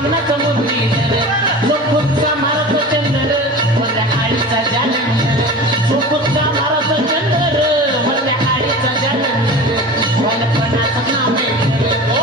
सामनाचा मुरलीधर सोबतचा माराचा चंदर माझ्या आईचा जालंधर सोबतचा माराचा चंदर माझ्या आईचा जालंधर बालपणाचं नाव आहे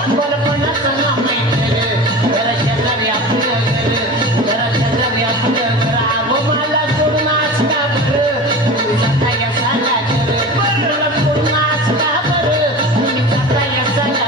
बालपणाचं नाव आहे जरा शेजारी आपलं घर जरा शेजारी आपलं घर आगो मला सोडून असता बरं तुम्ही जाता यसाला घर मला सोडून असता बरं तुम्ही जाता यसाला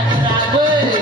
घर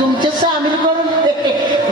तुमचे सामील करून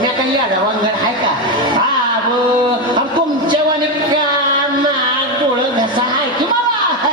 मी काही याडा वांगड आहे का हा तुमच्या वाणी नाक डोळं घसा आहे की मला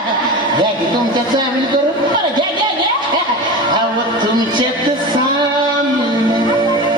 घ्या की तुमच्या सामील करून बरं घ्या घ्या घ्या अव तुमच्यात सामील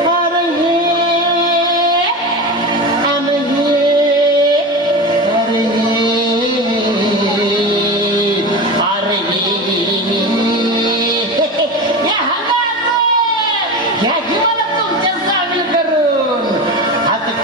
अरे हे अरे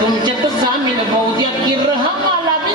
तुमच्यात सामील बहुद्या की रहा मला बी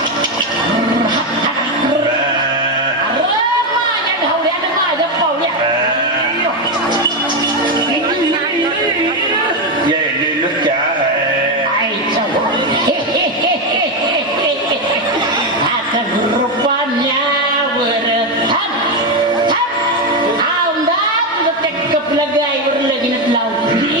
गायवर लगीनच लावली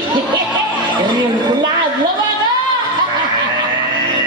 लाजलं बघा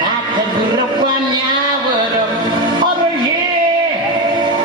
आता गुर पाण्यावर अरे हे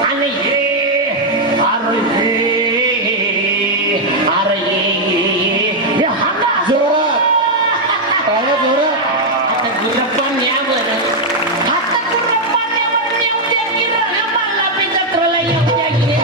आणि हे अरे हे अरे हे जोरात टाळ्या जोरात आता गुर पाण्यावर आता गुर पाण्यावर येऊ द्या की मला बी जत्रेला येऊ द्या की